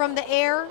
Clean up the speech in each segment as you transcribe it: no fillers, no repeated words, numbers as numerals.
From the air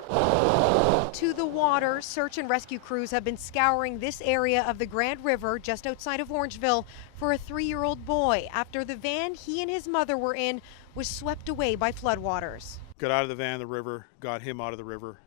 to the water, search and rescue crews have been scouring this area of the Grand River just outside of Orangeville for a 3-year-old boy after the van he and his mother were in was swept away by floodwaters. Got out of the van, the river, got him out of the river.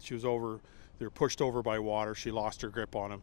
She was over, they were pushed over by water. She lost her grip on him,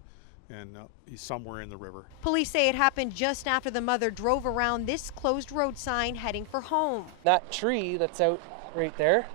and he's somewhere in the river. Police say it happened just after the mother drove around this closed road sign heading for home. That tree that's out right there,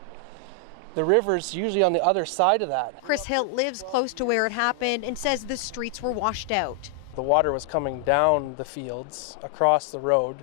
the river's usually on the other side of that. Chris Hilt lives close to where it happened and says the streets were washed out. The water was coming down the fields across the road,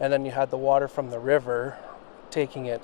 and then you had the water from the river taking it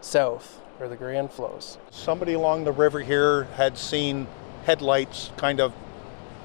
south where the Grand flows. Somebody along the river here had seen headlights kind of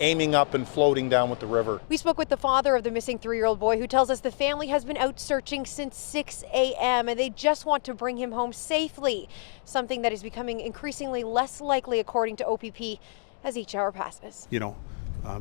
aiming up and floating down with the river. We spoke with the father of the missing 3-year-old boy, who tells us the family has been out searching since 6 a.m. and they just want to bring him home safely, something that is becoming increasingly less likely according to OPP as each hour passes. You know,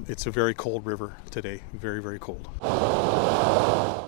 it's a very cold river today, very, very cold.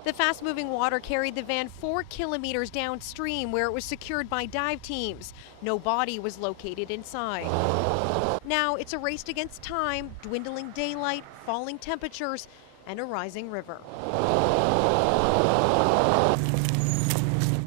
The fast-moving water carried the van 4 kilometers downstream where it was secured by dive teams. No body was located inside. Now it's a race against time, dwindling daylight, falling temperatures, and a rising river.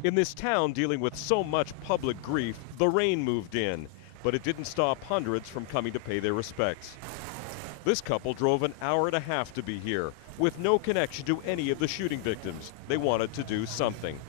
In this town dealing with so much public grief, the rain moved in, but it didn't stop hundreds from coming to pay their respects. This couple drove an hour and a half to be here, with no connection to any of the shooting victims. They wanted to do something.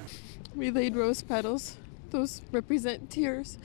We laid rose petals. Those represent tears.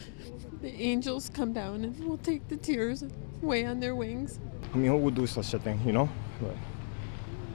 The angels come down and will take the tears away on their wings. I mean, who would do such a thing, you know? But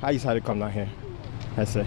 I decided to come down here, I say.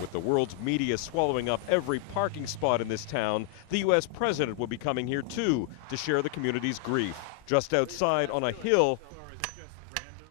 With the world's media swallowing up every parking spot in this town, the U.S. president will be coming here too to share the community's grief. Just outside on a hill,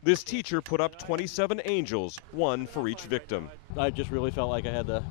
this teacher put up 27 angels, one for each victim. I just really felt like I had to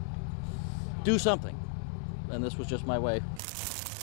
do something, and this was just my way.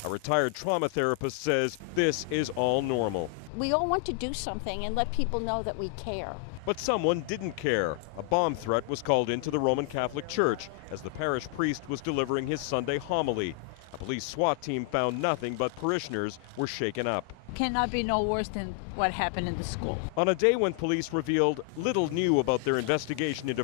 A retired trauma therapist says this is all normal. We all want to do something and let people know that we care. But someone didn't care. A bomb threat was called into the Roman Catholic Church as the parish priest was delivering his Sunday homily. A police SWAT team found nothing, but parishioners were shaken up. Cannot be no worse than what happened in the school. On a day when police revealed little new about their investigation into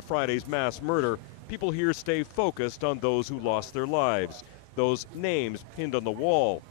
Friday's mass murder, people here stay focused on those who lost their lives, those names pinned on the wall.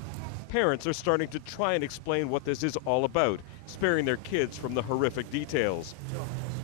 Parents are starting to try and explain what this is all about, sparing their kids from the horrific details.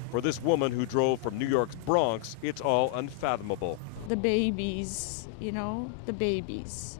For this woman who drove from New York's Bronx, it's all unfathomable. The babies, you know, the babies.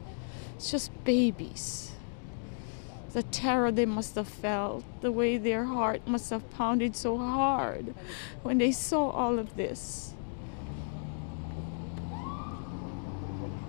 It's just babies. The terror they must have felt, the way their heart must have pounded so hard when they saw all of this.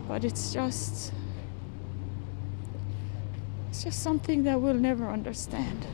But it's just something that we'll never understand.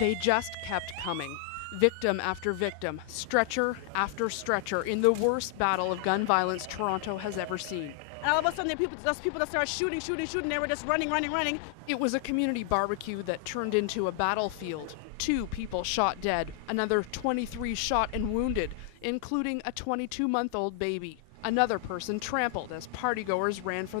They just kept coming. Victim after victim, stretcher after stretcher, in the worst battle of gun violence Toronto has ever seen. And all of a sudden, those people that started shooting, they were just running. It was a community barbecue that turned into a battlefield. 2 people shot dead, another 23 shot and wounded, including a 22-month-old baby. Another person trampled as partygoers ran for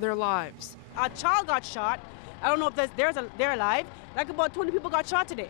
their lives. A child got shot. I don't know if they're alive. Like about 20 people got shot today.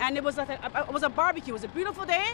And it was a barbecue. It was a beautiful day.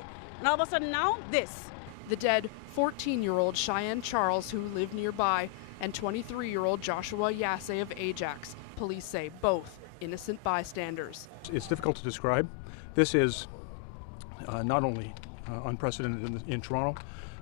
And all of a sudden now, this. The dead 14-year-old Cheyenne Charles, who lived nearby, and 23-year-old Joshua Yasse of Ajax. Police say both innocent bystanders. It's difficult to describe. This is not only unprecedented in Toronto.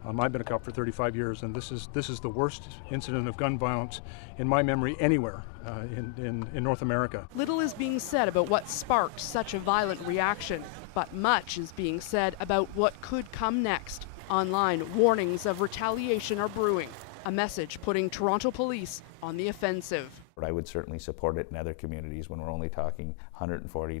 I've been a cop for 35 years, and this is the worst incident of gun violence in my memory anywhere in North America. Little is being said about what sparked such a violent reaction, but much is being said about what could come next. Online, warnings of retaliation are brewing, a message putting Toronto police on the offensive. I would certainly support it in other communities when we're only talking 140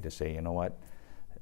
to say, you know what,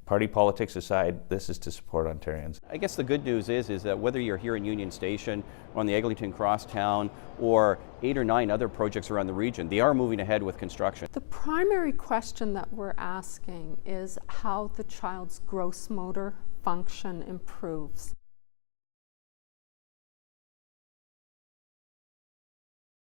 party politics aside, this is to support Ontarians. I guess the good news is that whether you're here in Union Station or on the Eglinton Crosstown or 8 or 9 other projects around the region, they are moving ahead with construction. The primary question that we're asking is how the child's gross motor function improves.